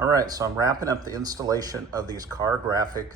All right, so I'm wrapping up the installation of these Cargraphic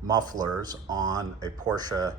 mufflers on a Porsche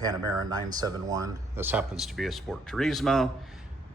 Panamera 971. This happens to be a Sport Turismo,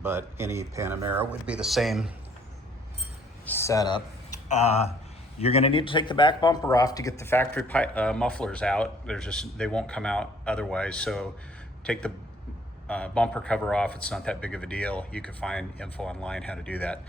but any Panamera would be the same setup. You're gonna need to take the back bumper off to get the factory mufflers out. They won't come out otherwise, so take the bumper cover off. It's not that big of a deal. You can find info online how to do that.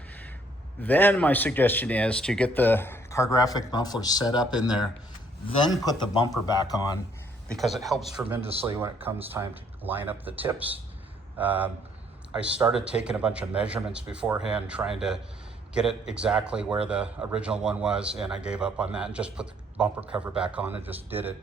Then my suggestion is to get the Cargraphic mufflers set up in there, then put the bumper back on, because it helps tremendously when it comes time to line up the tips. I started taking a bunch of measurements beforehand, trying to get it exactly where the original one was, and I gave up on that and just put the bumper cover back on and just did it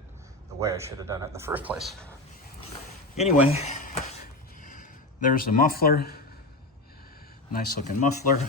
the way I should have done it in the first place. Anyway, there's the muffler. Nice looking muffler.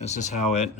This is how it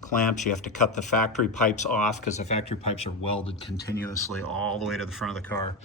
clamps. You have to cut the factory pipes off because the factory pipes are welded continuously all the way to the front of the car.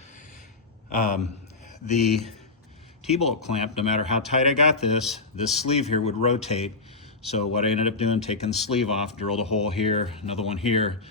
The T-bolt clamp, no matter how tight I got this sleeve here would rotate. So what I ended up doing, taking the sleeve off, drilled a hole here, another one here,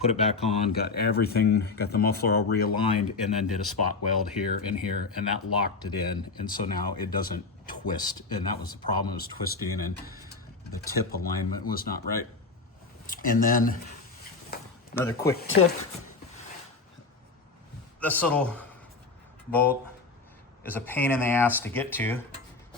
put it back on, got the muffler all realigned, and then did a spot weld here and here, and that locked it in. And so now it doesn't twist. And that was the problem, it was twisting and the tip alignment was not right. And then another quick tip, this little bolt is a pain in the ass to get to.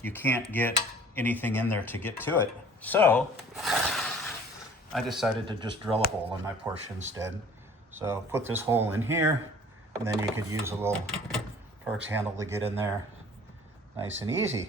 You can't get anything in there to get to it. So I decided to just drill a hole in my Porsche instead. So put this hole in here, and then you could use a little Torx handle to get in there. Nice and easy.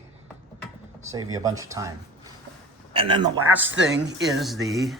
Save you a bunch of time. And then the last thing is the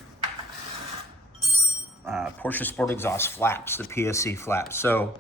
Porsche Sport exhaust flaps, the PSC flaps. So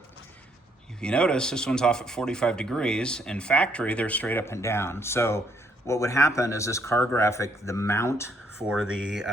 if you notice, this one's off at 45 degrees. In factory, they're straight up and down. So what would happen is this Cargraphic, the mount for the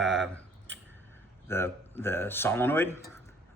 solenoid,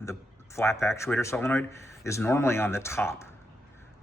the flap actuator solenoid, is normally on the top,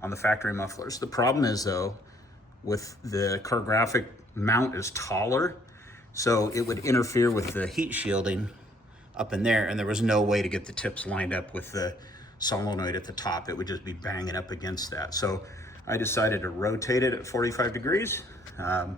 on the factory mufflers. The problem is, though, with the Cargraphic mount is taller, so it would interfere with the heat shielding up in there, and there was no way to get the tips lined up with the solenoid at the top. It would just be banging up against that. So I decided to rotate it at 45 degrees. I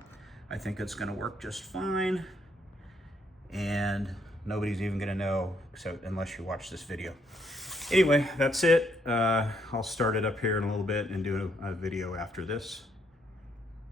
think it's gonna work just fine, and nobody's even gonna know unless you watch this video. Anyway, that's it. I'll start it up here in a little bit and do a video after this.